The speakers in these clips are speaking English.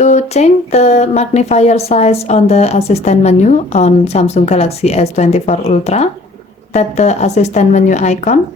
To change the magnifier size on the assistant menu on Samsung Galaxy S24 Ultra, tap the assistant menu icon.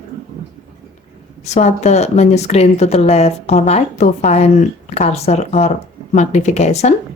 Swipe the menu screen to the left or right to find cursor or magnification.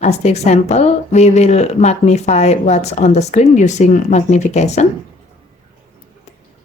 As the example, we will magnify what's on the screen using magnification.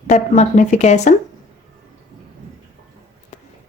Tap magnification.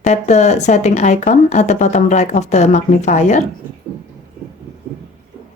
Tap the setting icon at the bottom right of the magnifier.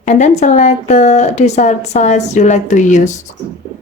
And then select the desired size you like to use.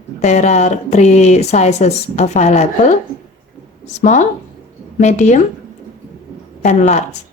There are 3 sizes available: small, medium, and large.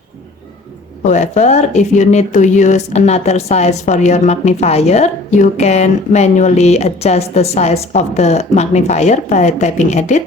However, if you need to use another size for your magnifier, you can manually adjust the size of the magnifier by tapping edit.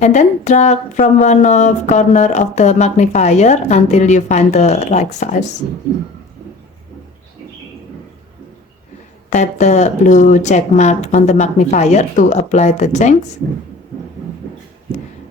And then drag from one of corner of the magnifier until you find the right size. Tap the blue check mark on the magnifier to apply the change.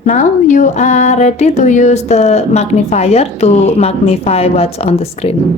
Now you are ready to use the magnifier to magnify what's on the screen.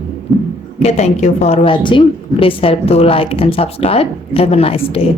Okay, thank you for watching. Please help to like and subscribe. Have a nice day.